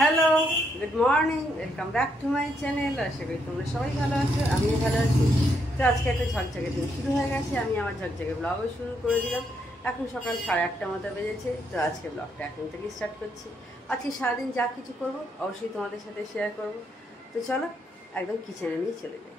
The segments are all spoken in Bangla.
Hello, good morning, welcome back to my channel. আশা করি তোমরা সবাই ভালো আছো, আমিও ভালো আছি। তো আজকে একটা ঝকঝকে দিন শুরু হয়ে গেছে, আমি আমার ঝকঝকে ব্লগও শুরু করে দিলাম। এখন সকাল 8:30 মতো বেজেছে। তো আজকে ব্লগটা এখন থেকে স্টার্ট করছি। আজকে সারাদিন যা কিছু করবো অবশ্যই তোমাদের সাথে শেয়ার করবো। তো চলো একদম কিচেনে নিয়ে চলে যাই।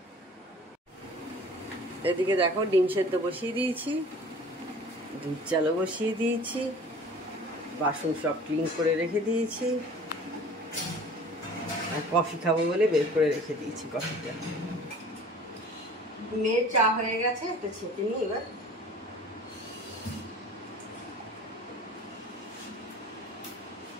এদিকে দেখো ডিম সেদ্ধ বসিয়ে দিয়েছি, দুধ চালও বসিয়ে দিয়েছি, বাসন সব ক্লিন করে রেখে দিয়েছি, আর কফি খাবো বলে বের করে রেখে দিয়েছি কফিটা। মেয়ের চা হয়ে গেছে, একটা ছেঁকে নিই এবার।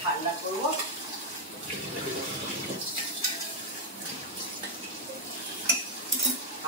ঠান্ডা করবো,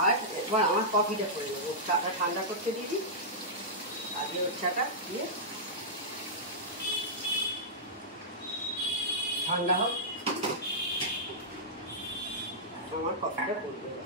আর এবার আমার কফিটা করে দেবো। চাটা ঠান্ডা করতে দিয়েছি, আগে ওর চাটা দিয়ে ঠান্ডা হোক, আমার কফিটা করে দেবো।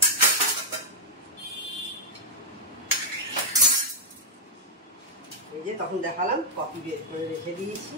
এই যে তখন দেখালাম কফি বের করে রেখে দিয়েছি।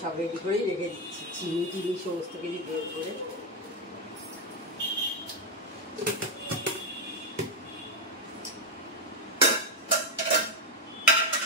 সব রেডি করেই রেখে দিচ্ছি, চিনি টিনি সমস্ত কিছু বের করে।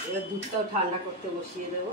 এবার দুধটাও ঠান্ডা করতে বসিয়ে দেবো,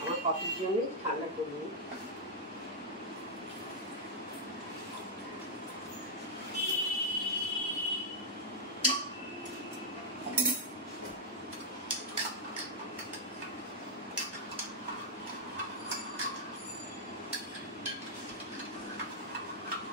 আমার কফির জন্যই ঠান্ডা করবো।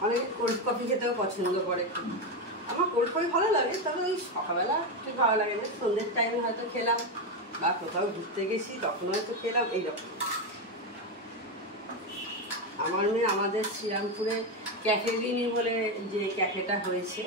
অনেকে কোল্ড কফি খেতেও পছন্দ করে, আমার কোল্ড কফি ভালো লাগে, তবে ওই সকালবেলা একটু ভালো লাগে না, সন্ধ্যের টাইমে হয়তো খেলাম বা কোথাও ঘুরতে গেছি তখন হয়তো খেলাম, এইরকম। আমার মেয়ে আমাদের শ্রীরামপুরে ক্যাফে বিনি বলে যে ক্যাফেটা হয়েছে,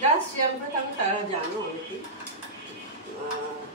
যারা শ্রীরামপুরে থাকবে তারা জানো অনেকেই।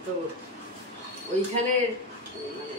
তো ওইখানে মানে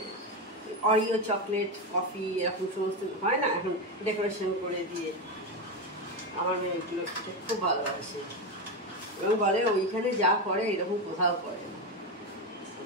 অরিও চকলেট কফি এরকম সমস্ত হয় না এখন, ডেকোরেশন করে দিয়ে। আমার মেয়ে এগুলো খেতে খুব ভালোবাসে এবং বলে ওইখানে যা করে এরকম কোথাও করে না।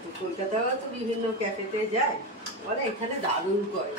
তো কলকাতাও তো বিভিন্ন ক্যাফেতে যায়, বলে এখানে দারুণ করে।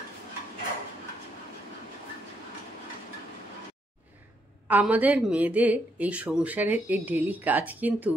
আমাদের মেয়েদের এই সংসারের এই ডেলি কাজ কিন্তু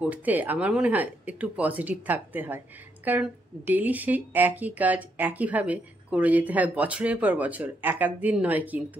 করতে আমার মনে হয় একটু পজিটিভ থাকতে হয়, কারণ ডেলি সেই একই কাজ একইভাবে করে যেতে হয় বছরের পর বছর, এক আধ দিন নয় কিন্তু।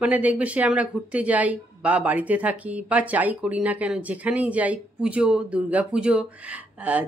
মানে দেখবে সে আমরা ঘুরতে যাই বা বাড়িতে থাকি বা যাই করি না কেন, যেখানেই যাই, পুজো, দুর্গা পুজো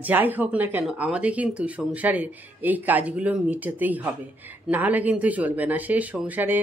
যাই হোক না কেন, আমাদের কিন্তু সংসারের এই কাজগুলো মিটাতেই হবে, না হলে কিন্তু চলবে না। সে সংসারে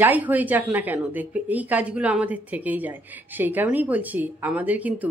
যাই হয়ে যাক না কেন, দেখবে এই কাজগুলো আমাদের থেকেই যায়। সেই কারণেই বলছি আমাদের কিন্তু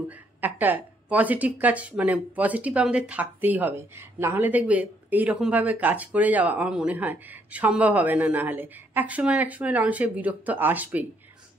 একটা পজিটিভ কাজ, মানে পজিটিভ আমাদের থাকতেই হবে, না হলে দেখবে এইরকমভাবে কাজ করে যাওয়া আমার মনে হয় সম্ভব হবে না। না হলে একসময় মানুষের বিরক্ত আসবেই,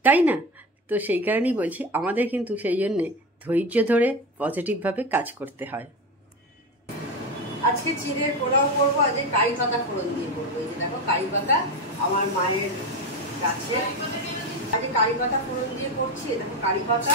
তাই না? তো সেই কারণেই বলছি আমাদের কিন্তু সেই জন্যে ধৈর্য ধরে পজিটিভভাবে কাজ করতে হয়। আজকে চিড়ের পোলাও করবো, আজকে কারি পাতা ফোড়ন দিয়ে করবো। এই যে দেখো কারি পাতা আমার মায়ের গাছে, আজকে কারি পাতা ফোড়ন দিয়ে করছি। দেখো কারি পাতা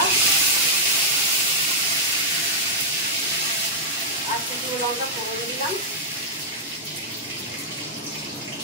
আর শুকনো লঙ্কা ফোড়ন দিলাম।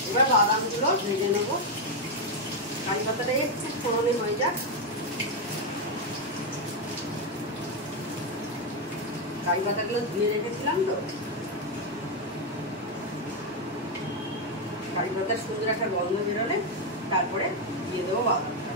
এবার বাদামগুলো ভেজে নেবো, কারি পাতাটা একটু ফোড়নে হয়ে যাক। কারি পাতাগুলো ধুয়ে রেখেছিলাম, তো কারি পাতার সুন্দর একটা গন্ধ বেরোলে তারপরে দিয়ে দেবো বাদামটা।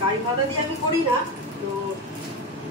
কারি পাতা দিয়ে আমি করি না, তো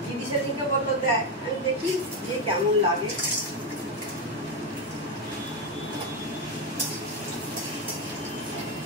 দিদি সেদিনকে বললো দেখ, আমি দেখি যে কেমন লাগে।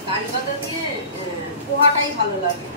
কারি পাতা দিয়ে পোহাটাই ভালো লাগে,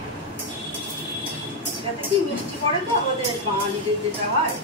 যাতে কি মিষ্টি করে তো আমাদের বাঙালিদের যেটা হয়,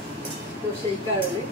তো সেই কারণে।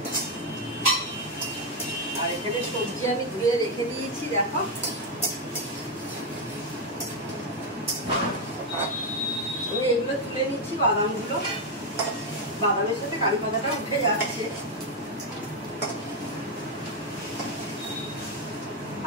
আর এখানে সবজি আমি ধুয়ে রেখে দিয়েছি, দেখো আমি এগুলো তুলে নিচ্ছি। বাদামগুলো, বাদামের সাথে কারি পাতাটা উঠে যাচ্ছে।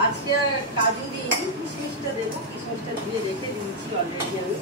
আজকে কাজু দিইনি, কিশমিশটা দেবো। কিশমিশটা ধুয়ে রেখে দিয়েছি অলরেডি আমি।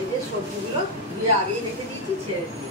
এই যে সবজিগুলো ধুয়ে আগেই রেখে দিয়েছি, ছেড়ে দিই।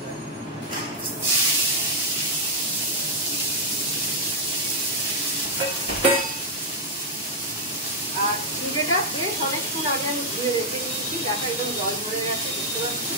আর চিড়েটা বেশ অনেকক্ষণ আগে আমি ধুয়ে রেখে দিয়েছি, দেখা একদম জল ভরে গেছে, বুঝতে পারছি।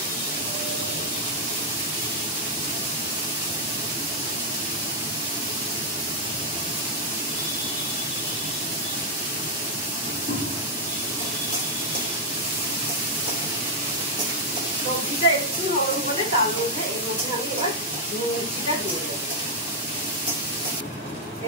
সবজিটা একটু নরম হলে তার মধ্যে এর মধ্যে আমি এবার নুন মিষ্টিটা দিয়ে দেবো।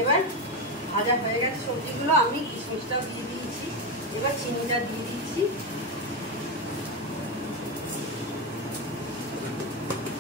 এবার ভাজা হয়ে গেছে সবজিগুলো, আমি কিশমিশটাও দিয়ে দিয়েছি। এবার চিনিটা দিয়ে দিচ্ছি,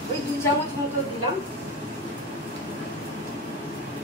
ওই 2 চামচ মতো দিলাম।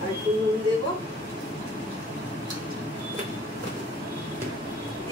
আর একটু নুন দেবো,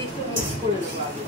একটু মিক্স করে নেবো আগে।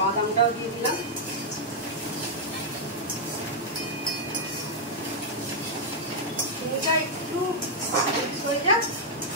বাদামটাও দিয়ে দিলাম। চিনিটা একটু মিক্স হয়ে যাক,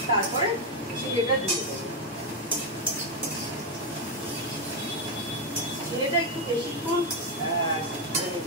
তারপরে চিনিটা দিয়ে দেবো। চিনিটা একটু বেশিক্ষণ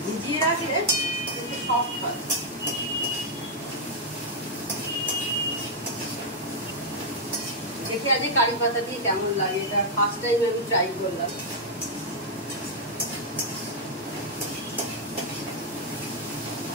ভিজিয়ে রাখলে একটু সফট হয়। দেখে আজকে কারি পাতা দিয়ে কেমন লাগে, এটা ফার্স্ট টাইম আমি ট্রাই করলাম।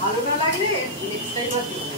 ভালো না লাগলে নেক্সট টাইম আর দেবো।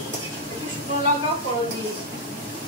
একটু শুকনো লঙ্কাও ফোড়ন দিয়েছি,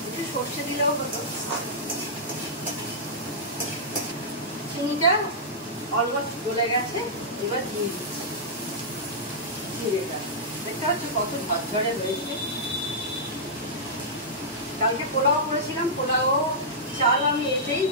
একটু সর্ষে দিলেও হতো। চিনিটা অলমোস্ট গলে গেছে, এবার দিয়ে দিচ্ছি চিড়েটা। দেখতে হচ্ছে কত ঝরঝরে হয়েছে। কালকে পোলাও করেছিলাম, পোলাও চাল আমি এতেই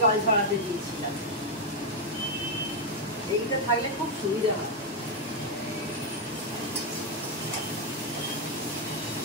জল ঝরাতে দিয়েছিলাম। এইটা থাকলে খুব সুবিধা হয়।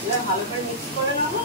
এবার ভালো করে মিক্স করে নেবো।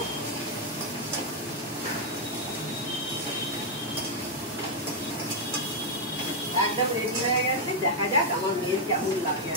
একদম রেডি হয়ে গেছে, দেখা যাক আমার মেয়ের কেমন লাগে।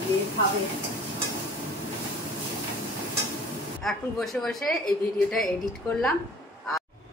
মেয়ে খাবে। এখন বসে বসে এই ভিডিওটা এডিট করলাম।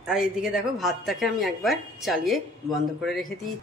আর এদিকে দেখো ভাতটাকে আমি একবার চালিয়ে বন্ধ করে রেখে দিই,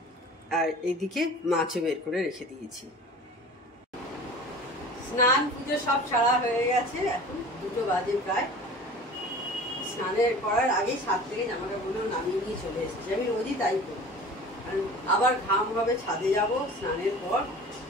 আর এইদিকে মাছও বের করে রেখে দিয়েছি। স্নান পুজো সব সারা হয়ে গেছে, এখন 2টো বাজে প্রায়। স্নানের করার আগেই ছাদ থেকে জামা কাপড়গুলো নামিয়ে নিয়ে চলে এসেছি। আমি রোজই তাই করি, কারণ আবার ঘাম হবে, ছাদে যাব স্নানের পর,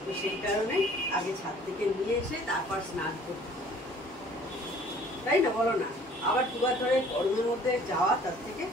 তো সেই কারণে আগে ছাদ থেকে নিয়ে এসে তারপর স্নান করতে, তাই না বলো না? আবার দুবার ধরে গরমের মধ্যে যাওয়া, তার থেকে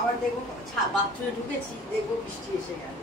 আবার দেখবো বাথরুমে ঢুকেছি, দেখবো বৃষ্টি এসে গেল,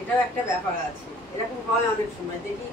এটাও একটা ব্যাপার আছে। এরকম হয় অনেক সময়, দেখি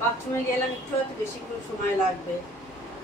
বাথরুমে গেলাম একটু হয়তো বেশিক্ষণ সময় লাগবে,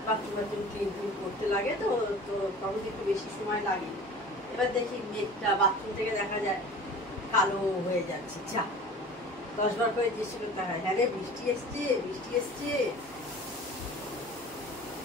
বাথরুম ক্লিন করতে লাগে, তো তো তখন একটু বেশি সময় লাগে। এবার দেখি মেঘটা বাথরুম থেকে দেখা যায় কালো হয়ে যাচ্ছে, যা 10 বার করে জিজ্ঞেস করতে হয়, হ্যাঁ রে বৃষ্টি এসছে, বৃষ্টি এসছে।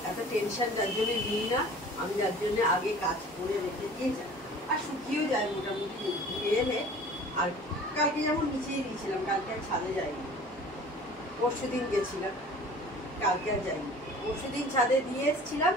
এত টেনশন যার জন্য নিই না আমি, যার জন্য আগে কাজ করে রেখে দিয়ে যাই। আর শুকিয়েও যায় মোটামুটি ধুয়ে এলে। আর কালকে যেমন নিচেই দিয়েছিলাম, কালকে আর ছাদে যাইনি, পরশুদিন গেছিলাম, কালকে আর যাইনি। পরশুদিন ছাদে দিয়ে এসেছিলাম,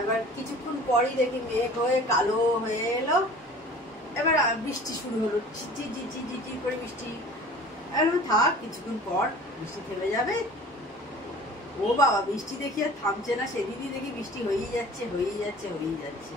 এবার কিছুক্ষণ পরই দেখি মেঘ হয়ে কালো হয়ে এলো, এবার বৃষ্টি শুরু হলো, ঝিঝি ঝিঝি ঝিঝি করে বৃষ্টি। এবার থাক, কিছুক্ষণ পর বৃষ্টি থেমে যাবে। ও বাবা, বৃষ্টি দেখি আর থামছে না, সেদিনই দেখি বৃষ্টি হয়েই যাচ্ছে হয়েই যাচ্ছে হয়েই যাচ্ছে।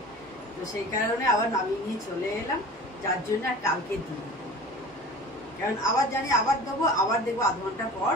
তো সেই কারণে আবার নামিয়ে নিয়ে চলে এলাম, যার জন্য আর কালকে দিই, কারণ আবার জানি আবার দেবো, আবার দেখবো আধ ঘন্টা পর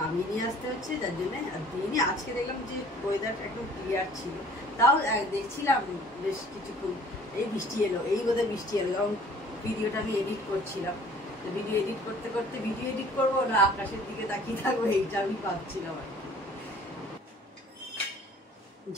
নামিয়ে নিয়ে আসতে হচ্ছে, যার জন্য আর দিইনি। আজকে দেখলাম যে ওয়েদারটা একদম ক্লিয়ার ছিল, তাও দেখছিলাম বেশ কিছুক্ষণ এই বৃষ্টি এলো, এই বোধহয় বৃষ্টি এলো, যখন ভিডিওটা আমি এডিট করছিলাম। তো ভিডিও এডিট করতে করতে ভিডিও এডিট করবো না আকাশের দিকে তাকিয়ে থাকবো, এইটা আমি ভাবছিলাম। আর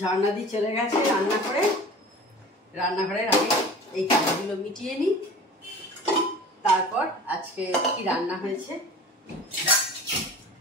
ঝর্ণা দিয়ে চলে গেছে রান্না করে, রান্নাঘরের আগে এই কাজগুলো মিটিয়ে নিই, তারপর আজকে কি রান্না হয়েছে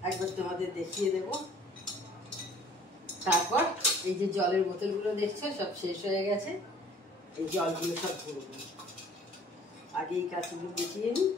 একবার তোমাদের দেখিয়ে দেব। তারপর এই যে জলের বোতলগুলো দেখছো সব শেষ হয়ে গেছে, এই জলগুলো সব ভরবো। আগে এই কাজগুলো গুছিয়ে নিই।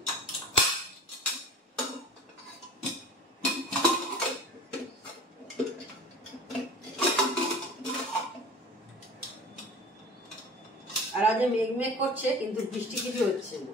আর আজ মেঘমেঘ করছে, কিন্তু বৃষ্টি কিছু হচ্ছে না,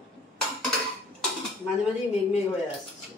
মাঝে মাঝেই মেঘমেঘ হয়ে আসছে।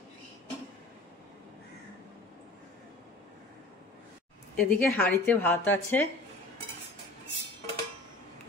এদিকে হাঁড়িতে ভাত আছে,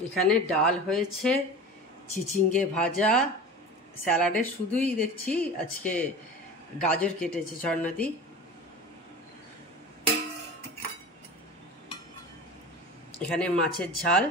এখানে ডাল হয়েছে, চিচিঙ্গে ভাজা, স্যালাডে শুধুই দেখছি আজকে গাজর কেটেছে ঝর্ণাদি। এখানে মাছের ঝাল,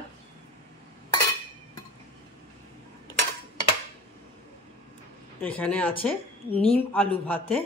এখানে আছে নিম আলু ভাতে,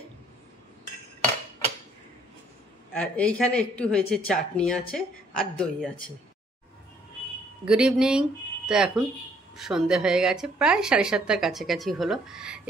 আর এইখানে একটু হয়েছে চাটনি আছে আর দই আছে। Good evening. তো এখন সন্ধে হয়ে গেছে, প্রায় 7:30টার কাছাকাছি হলো।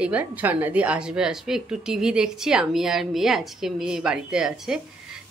এইবার ঝর্ণাদি আসবে একটু টিভি দেখছি আমি আর মেয়ে। আজকে মেয়ে বাড়িতে আছে,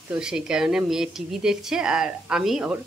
তো সেই কারণে মেয়ে টিভি দেখছে, আর আমি ওর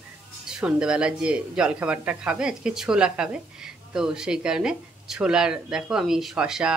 সন্ধেবেলা যে জলখাবারটা খাবে, আজকে ছোলা খাবে, তো সেই কারণে ছোলার দেখো আমি শসা,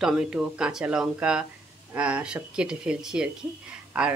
টমেটো, কাঁচা লঙ্কা সব কেটে ফেলছি আর কি। আর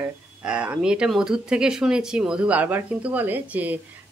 আমি এটা মধুর থেকে শুনেছি, মধু বারবার কিন্তু বলে যে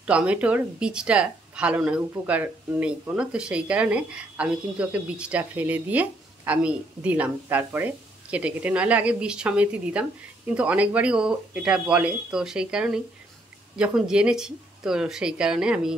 টমেটোর বীজটা ভালো নয়, উপকার নেই কোনো, তো সেই কারণে আমি কিন্তু ওকে বীজটা ফেলে দিয়ে আমি দিলাম, তারপরে কেটে কেটে, নইলে আগে বীজ সমেতই দিতাম, কিন্তু অনেকবারই ও এটা বলে, তো সেই কারণেই যখন জেনেছি, তো সেই কারণে আমি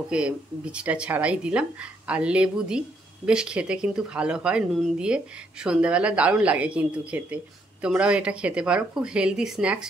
ওকে বীজটা ছাড়াই দিলাম। আর লেবু দিই, বেশ খেতে কিন্তু ভালো হয়, নুন দিয়ে সন্ধ্যাবেলা দারুণ লাগে কিন্তু খেতে। তোমরাও এটা খেতে পারো, খুব হেলদি স্ন্যাক্স।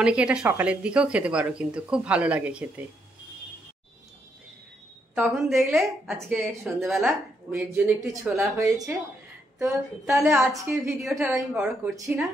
অনেকে এটা সকালের দিকেও খেতে পারো, কিন্তু খুব ভালো লাগে খেতে। তখন দেখলে আজকে সন্ধ্যাবেলা মেয়ের জন্য একটু ছোলা হয়েছে। তো তাহলে আজকের ভিডিওটা আমি বড় করছি না।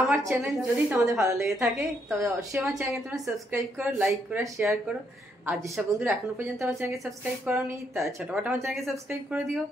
আমার চ্যানেল যদি তোমাদের ভালো লেগে থাকে, তবে অবশ্যই আমার চ্যানেলকে তোমরা সাবস্ক্রাইব করো, লাইক করো, শেয়ার করো। আর যেসব বন্ধুরা এখনো পর্যন্ত আমার চ্যানেলকে সাবস্ক্রাইব করোনি, তারা ছোটখাটো আমার চ্যানেলকে সাবস্ক্রাইব করে দিও।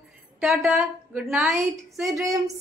Tata, good night, sweet dreams.